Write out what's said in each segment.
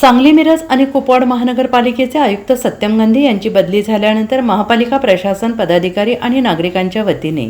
सांगली मिरज आणि कुपवाड महानगरपालिकेचे आयुक्त सत्यम गांधी यांची बदली झाल्यानंतर महापालिका प्रशासन पदाधिकारी आणि नागरिकांच्या वतीने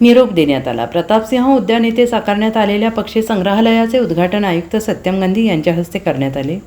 निरोप देण्यात आला। प्रतापसिंह उद्यान येथे साकारण्यात आलेल्या पक्षी संग्रहालयाचे उद्घाटन आयुक्त सत्यम गांधी यांच्या हस्ते करण्यात आले।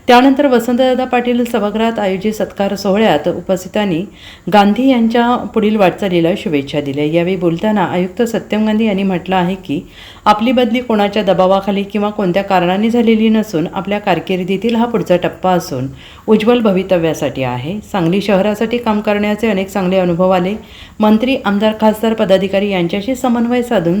त्यानंतर वसंतदादा पाटील सभागृहात आयोजित सत्कार सोहळ्यात उपस्थितांनी गांधी यांच्या पुढील वाटचालीला शुभेच्छा दिल्या। यावेळी बोलताना आयुक्त सत्यम गांधी यांनी म्हटलं आहे की आपली बदली कोणाच्या दबावाखाली किंवा कोणत्या कारणाने झालेली नसून आपल्या कारकिर्दीतील हा पुढचा टप्पा असून उज्ज्वल भवितव्यासाठी आहे। सांगली शहरासाठी काम करण्याचे अनेक चांगले अनुभव आले। मंत्री, आमदार, खासदार, पदाधिकारी यांच्याशी समन्वय साधून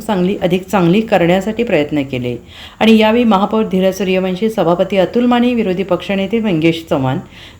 सांगली अधिक चांगली करण्यासाठी प्रयत्न केले आणि यावेळी महापौर धीरज सूर्यवंशी, सभापती अतुल माने, विरोधी पक्षनेते मंगेश चव्हाण,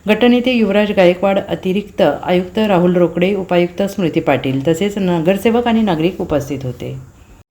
गटनेते युवराज गायकवाड, अतिरिक्त आयुक्त राहुल रोकडे, उपायुक्त स्मृती पाटील तसेच नगरसेवक आणि नागरिक उपस्थित होते।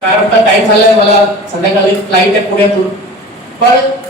कारण आता टाइम झालाय, मला संध्याकाळी फ्लाइट आहे पुण्यातून, पण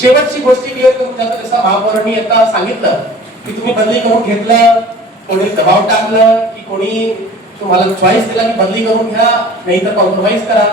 शेवटची गोष्टी क्लिअर करून जातो। जसं महापौरांनी आता सांगितलं की तुम्ही बदली करून घेतलं, कोणी दबाव टाकलं की कोणी तुम्हाला चॉईस दिला की बदली करून घ्या नाही तर कॉम्प्रोमाइज करा,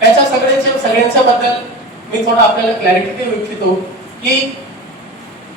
त्याच्या सगळ्यांच्या बद्दल मी थोडं आपल्याला क्लॅरिटी देऊ इच्छितो की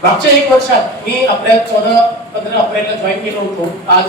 मागच्या 1 वर्षात मी आपल्या 14-15 एप्रिलला जॉईन केलं होतो। आज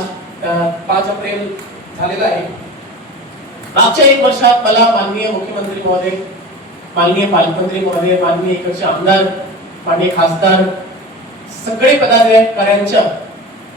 5 एप्रिल झालेला आहे। मागच्या 1 वर्षात मला माननीय मुख्यमंत्री महोदय, माननीय पालकमंत्री महोदय, माननीय इकडचे आमदार, माननीय खासदार, सगळे पदाधिकाऱ्यांचा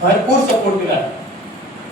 भरपूर सपोर्ट दिला।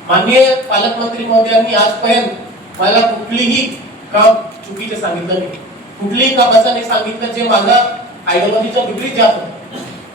माननीय पालकमंत्री महोदयांनी आजपर्यंत मला कुठलीही काम चुकीचे सांगितलं नाही, कुठलीही कामाचं नाही सांगितलं जे माझा आयडियोलॉजीच्या विपरीत जात होतं।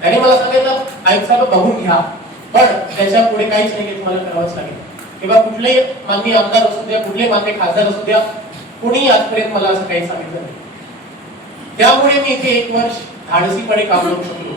त्याने मला सांगितलं आयुक्त साहेब बघून घ्या, पण त्याच्या पुढे काहीच नाही, तुम्हाला करावंच लागेल। किंवा कुठलेही माननीय आमदार असू द्या, कुठले माननीय खासदार असू द्या, कुणी आजपर्यंत मला असं काही सांगितलं नाही। त्यामुळे मी इथे 1 वर्ष धाडसीपणे काम करू शकलो।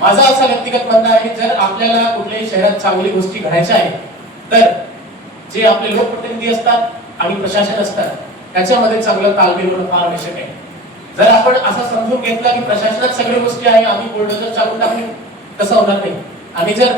माझा असा व्यक्तिगत म्हणणं आहे, जर आपल्याला कुठल्याही शहरात चांगली गोष्टी घडायच्या आहेत तर जे आपले लोकप्रतिनिधी असतात आणि प्रशासन असतात त्याच्यामध्ये चांगलं ताळमेळ होणं फार आवश्यक आहे। जर आपण असं समजून घेतलं की प्रशासनात सगळ्या गोष्टी आहे, आम्ही बुलडोझर चालून टाकले, तसं होणार नाही। आणि जर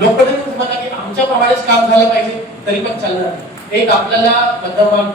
लोकप्रतिनिधी म्हणा की आमच्याप्रमाणेच काम झालं पाहिजे तरी पण चालणार नाही। एक आपल्याला मध्यम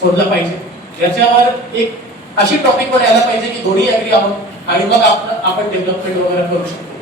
शोधला पाहिजे, याच्यावर एक अशी टॉपिक वर यायला पाहिजे की दोन्ही ऍग्री आहोत आणि मग आपण डेव्हलपमेंट वगैरे करू शकतो।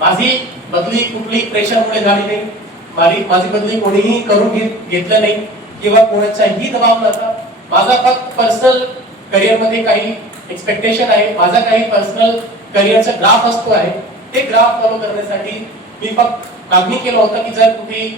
माझी बदली कुठली प्रेशरमुळे झाली नाही, माझी बदली कोणीही करून घेतलं नाही किंवा कोणाचाही दबाव नव्हता। माझा फक्त पर्सनल करिअर मध्ये काही एक्सपेक्टेशन आहे, माझा काही पर्सनल करिअरचा ग्राफ असतो आहे, ते ग्राफ फॉलो करण्यासाठी मी फक्त मागणी केलं होतं की जर कुठे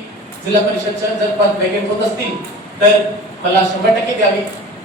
जिल्हा परिषदच्या जर पद वॅकेंट होत असतील तर मला 100% द्यावी।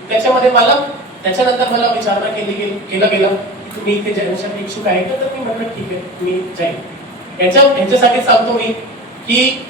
त्याच्यामध्ये मला त्याच्यानंतर मला विचारणा केलं गेलं की तुम्ही इथे जाण्यासाठी इच्छुक आहे का, तर मी म्हटलं ठीक आहे मी जाईन। याच्यासाठी सांगतो मी की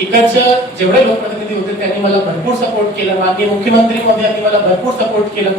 इकडच्या जेवढे लोकप्रतिनिधी होते त्यांनी मला भरपूर सपोर्ट केलं, माननीय मुख्यमंत्री महोदयांनी मला भरपूर सपोर्ट केलं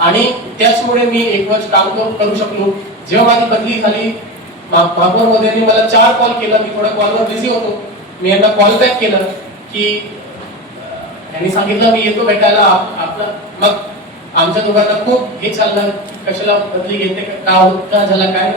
आणि त्याचमुळे मी 1 वर्ष काम करू शकलो। जेव्हा माझी बदली झाली, महापौर महोदयांनी मला 4 कॉल केला, मी थोडा कॉलवर बिझी होतो, मी यांना कॉल बॅक केलं की त्यांनी सांगितलं मी येतो भेटायला आपलं। मग आमच्या दोघांना खूप हे चाललं कशाला बदली घेते, का झाला काय,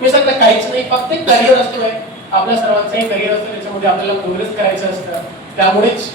मी सांगितलं काहीच नाही, फक्त एक करिअर असतो, आपल्या सर्वांचंही करिअर असतं, त्याच्यामध्ये आपल्याला प्रोग्रेस करायचं असतं, त्यामुळेच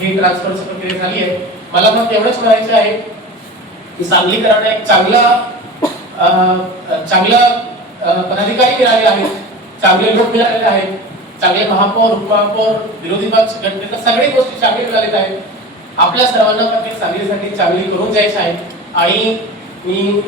ही ट्रान्सफरची प्रक्रिया झाली आहे। मला फक्त एवढंच म्हणायचं आहे की सांगलीकरांना एक चांगला पदाधिकारी मिळाले आहेत, चांगले लोक मिळालेले आहेत, चांगले महापौर, उपमहापौर, विरोधी पक्ष, गटनेते, सगळ्या गोष्टी चांगल्या मिळालेल्या आहेत। आपल्या सर्वांना फक्त सांगलीसाठी चांगली करून जायचं आहे आणि मी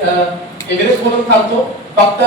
एवढेच बोलून थांबतो। फक्त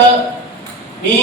मी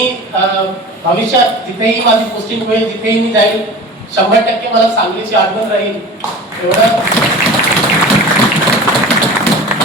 भविष्यात जिथेही माझी पोस्टिंग होईल, जिथेही मी जाईल, 100% मला सांगलीची आठवण राहील एवढं।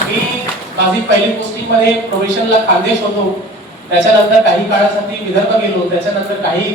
मी माझी पहिली पोस्टिंग मध्ये प्रोबेशनला खानदेश होतो, त्याच्यानंतर काही काळासाठी विदर्भ गेलो, त्याच्यानंतर काही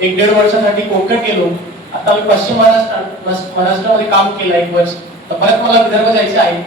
1-1.5 वर्षासाठी कोकण गेलो, आता मी पश्चिम महाराष्ट्रामध्ये काम केलं 1 वर्ष, तर परत मला विदर्भ जायचे आहे।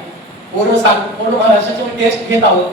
पूर्ण महाराष्ट्राची मी टेस्ट घेत आहोत,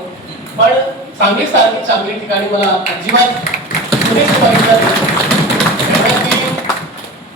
पण सांगली सारखी चांगली ठिकाणी मला अजिबात कुणीच बघितलं नाही।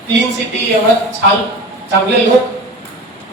3 सिटी एवढा चांगले लोक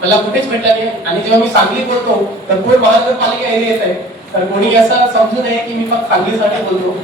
मला कुठेच भेटले नाही। आणि जेव्हा मी सांगली बोलतो तर कोण महानगरपालिका एरिया येत आहे, तर कोणी असं समजू नये की मी फक्त सांगलीसाठी बोलतो।